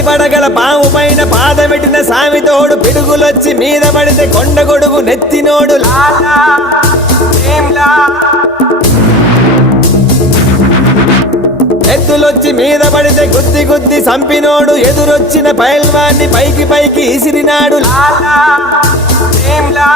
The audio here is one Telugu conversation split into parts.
10 పడగల పాము పైన పాదమెట్టిన సామితోడు పిడుగులొచ్చి మీద పడితే కొండ గొడుగు నెత్తినోడు లాలా భీమ్లా. ఎద్దులొచ్చి మీద పడితే గుద్ది గుద్ది సంపినోడు ఎదురొచ్చిన పైల్వాన్ని పైకి పైకి ఇసిరినాడు లాలా భీమ్లా.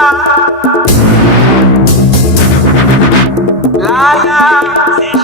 లాలా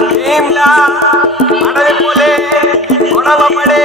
భీమ్లా. అడవి పులే గొడవ పడే